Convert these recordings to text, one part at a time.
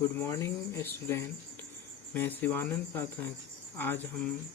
Good morning student. मैं शिवानंद पाठक। आज हम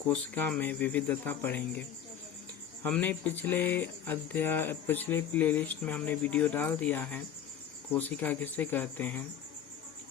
कोशिका में विविधता पढ़ेंगे। हमने पिछले प्लेलिस्ट में हमने वीडियो डाल दिया है कोशिका किसे कहते हैं,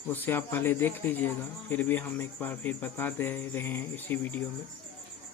उससे आप पहले देख लीजिएगा। फिर भी हम एक बार फिर बता दे रहे हैं इसी वीडियो में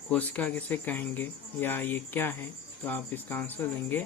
कोशिका किसे कहेंगे या ये क्या है। तो आप इसका आंसर देंगे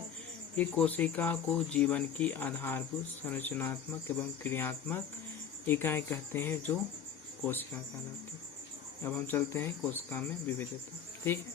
कि कोशिका को जीवन की आधारभूत संरचनात्मक एवं क्रियात्मक इकाई कहते हैं जो कोशिका कहलाती है। अब हम चलते हैं कोशिका में विविधता। ठीक है,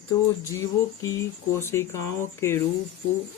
तो जीवों की कोशिकाओं के रूप,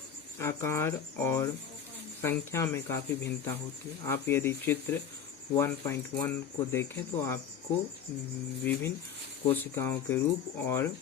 आकार और संख्या में काफ़ी भिन्नता होती है। आप यदि चित्र 1.1 को देखें तो आपको विभिन्न कोशिकाओं के रूप और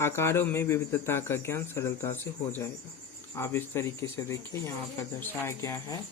आकारों में विविधता का ज्ञान सरलता से हो जाएगा। आप इस तरीके से देखिए, यहाँ पर दर्शाया गया है।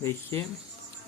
देखिए,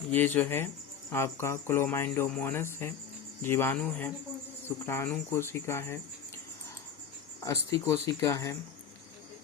ये जो है आपका क्लोमाइडोमोनास है, जीवाणु है, शुक्राणु कोशिका है, अस्थि कोशिका है,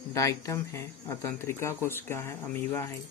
डाइटम है, अतंत्रिका कोशिका है, अमीबा है।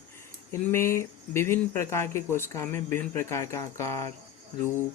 इनमें विभिन्न प्रकार के कोशिका में विभिन्न प्रकार का आकार, रूप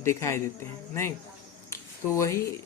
दिखाई देते हैं। नहीं तो वही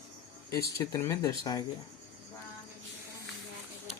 इस चित्र में दर्शाया गया।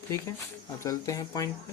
ठीक है, अब चलते हैं पॉइंट पे।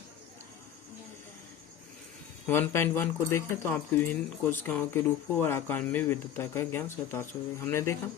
1.1 को देखें तो आपको विभिन्न कोशिकाओं के रूपों और आकार में विविधता का ज्ञान सरलता से हमने देखा।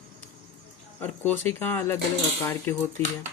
और कोशिका अलग अलग आकार की होती है।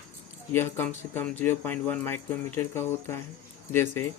यह कम से कम 0.1 माइक्रोमीटर का होता है, जैसे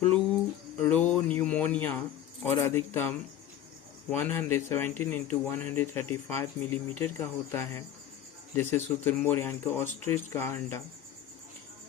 प्लूरोन्यूमोनिया, और अधिकतम 117 × 135 मिलीमीटर का होता है, जैसे शुतुरमुर्ग यानी कि ऑस्ट्रिच का अंडा।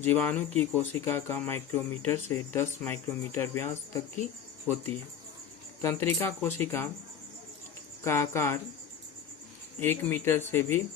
जीवाणु की कोशिका का माइक्रोमीटर से 10 माइक्रोमीटर व्यास तक की होती है। तंत्रिका कोशिका का आकार 1 मीटर से भी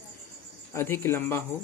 अधिक लंबा हो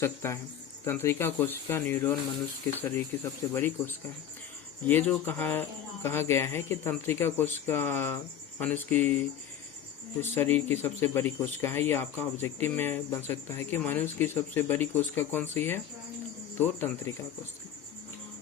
सकता है। तंत्रिका कोशिका न्यूरॉन मनुष्य के शरीर की सबसे बड़ी कोशिका है। ये जो कहा गया है कि तंत्रिका कोशिका मनुष्य की शरीर की सबसे बड़ी कोशिका है, ये आपका ऑब्जेक्टिव में बन सकता है कि मनुष्य की सबसे बड़ी कोशिका कौन सी है, तो तंत्रिका कोशिका।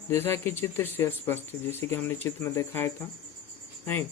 जैसा कि चित्र से स्पष्ट है, जैसे कि हमने चित्र में दिखाया था। नहीं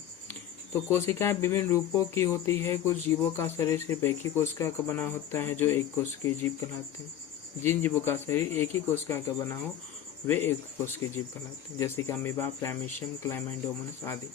तो कोशिकाएं विभिन्न रूपों की होती है। कुछ जीवों का शरीर सिर्फ एक ही कोशिका का बना होता है जो एक कोशिकीय जीव कहलाते हैं। जिन जीवों का शरीर एक ही कोशिका का बना हो वे एक कोशिकीय जीव कहलाते हैं, जैसे कि अमीबा, प्राइमेशियम, क्लाइमाइडोमोनास आदि।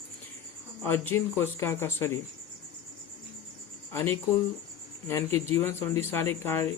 और जिन कोशिका का शरीर अनेकों यानी कि जीवन संबंधी सारे कार्य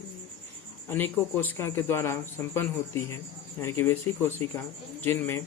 अनेकों कोशिका के द्वारा संपन्न होती है, यानी कि वैसी कोशिका जिनमें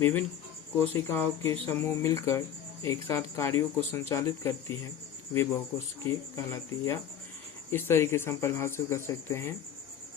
विभिन्न कोशिकाओं के समूह मिलकर एक साथ कार्यों को संचालित करती है, वे बहुकोशिकीय कहलाती है। या इस तरीके से हम परिभाषित कर सकते हैं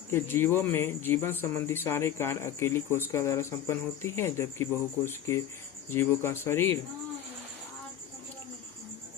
कि जीवों में जीवन संबंधी सारे कार्य अकेली कोशिका द्वारा संपन्न होती है, जबकि बहुकोशिकीय जीवों का शरीर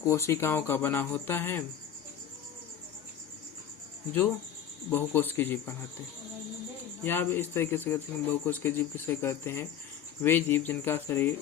कोशिकाओं का बना होता है जो बहुकोशिकीय जीव कहलाते हैं। या इस तरीके से कहते हैं बहुकोशिकीय जीव किसे कहते हैं, वे जीव जिनका शरीर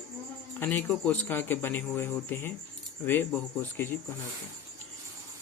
अनेकों कोशिका के बने हुए होते हैं, वे बहुकोशिकीय जीव कहलाते हैं।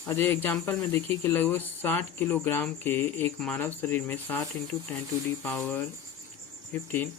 और ये एग्जाम्पल में देखिए कि लगभग 60 किलोग्राम के एक मानव शरीर में 60 × 10⁻15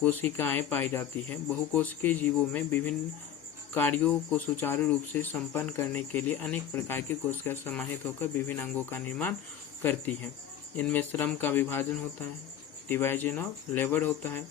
कोशिकाएं पाई जाती है। बहुकोशिकीय जीवों में विभिन्न कार्यों को सुचारू रूप से संपन्न करने के लिए अनेक प्रकार की कोशिकाएं समाहित होकर विभिन्न अंगों का निर्माण करती है। इनमें श्रम का विभाजन होता है, डिवीजन ऑफ लेबर होता है।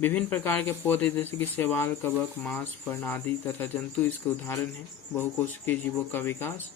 विभिन्न प्रकार के पौधे जैसे कि शैवाल, कवक, मांस, फर्ण आदि तथा जंतु इसके उदाहरण हैं। बहुकोशिकीय जीवों का विकास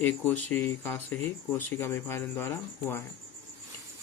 एक कोशिका से ही कोशिका विभाजन द्वारा हुआ है।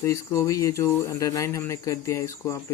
तो इसको भी, ये जो अंडरलाइन हमने कर दिया है, इसको आप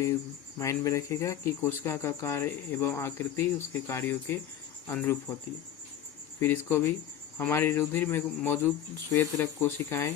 माइंड में रखिएगा कि कोशिका का कार्य एवं आकृति उसके कार्यों के अनुरूप होती है। फिर इसको भी हमारे रुधिर में मौजूद श्वेत रक्त कोशिकाएं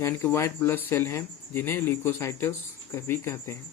यानी कि व्हाइट ब्लड सेल हैं, जिन्हें ल्यूकोसाइट्स भी कहते हैं।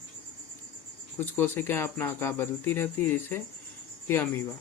कुछ कोशिकाएं अपना आकार बदलती रहती है, जैसे कि अमीबा,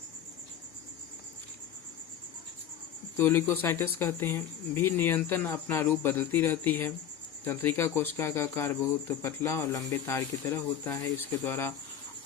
तो ल्यूकोसाइट्स कहते हैं, भी निरंतर अपना रूप बदलती रहती है। तंत्रिका कोशिका का आकार बहुत पतला और लंबे तार की तरह होता है। इसके द्वारा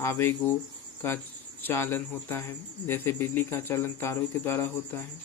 आवेगों का चालन होता है, जैसे बिजली का चालन तारों के द्वारा होता है।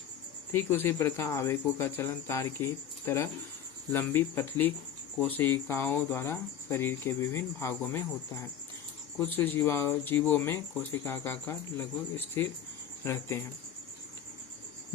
ठीक उसी प्रकार आवेगों का चलन तार की तरह लंबी पतली कोशिकाओं द्वारा शरीर के विभिन्न भागों में होता है। कुछ जीवों में कोशिका का आकार लगभग स्थिर रहते हैं।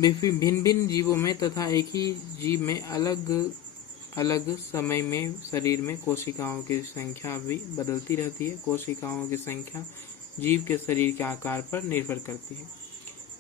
भिन्न भिन्न जीवों में तथा एक ही जीव में अलग अलग समय में शरीर में कोशिकाओं की संख्या भी बदलती रहती है। कोशिकाओं की संख्या जीव के शरीर के आकार पर निर्भर करती है।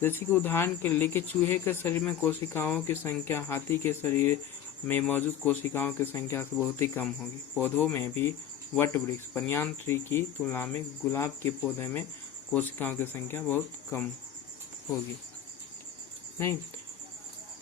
जैसे कि उदाहरण के लिए चूहे के शरीर में कोशिकाओं की संख्या हाथी के शरीर में मौजूद कोशिकाओं की संख्या से बहुत ही कम होगी। पौधों में भी वट वृक्ष बनियान ट्री की तुलना में गुलाब के पौधे में कोशिकाओं की संख्या बहुत कम होगी। नहीं,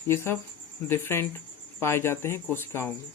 ये सब डिफरेंट पाए जाते हैं कोशिकाओं में।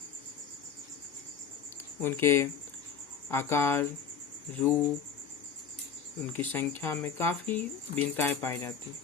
उनके आकार, रूप, उनकी संख्या में काफ़ी भिन्नताएं पाई जाती हैं।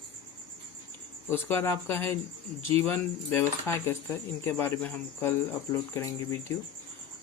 उसके बाद आपका है जीवन व्यवस्था के स्तर। इनके बारे में हम कल अपलोड करेंगे वीडियो।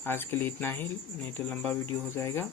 आज के लिए इतना ही, नहीं तो लंबा वीडियो हो जाएगा।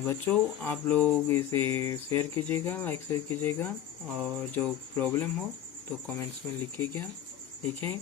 बच्चों, आप लोग इसे शेयर कीजिएगा, लाइक शेयर कीजिएगा, और जो प्रॉब्लम हो तो कमेंट्स में लिखें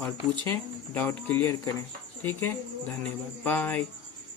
और पूछें, डाउट क्लियर करें। ठीक है, धन्यवाद, बाय।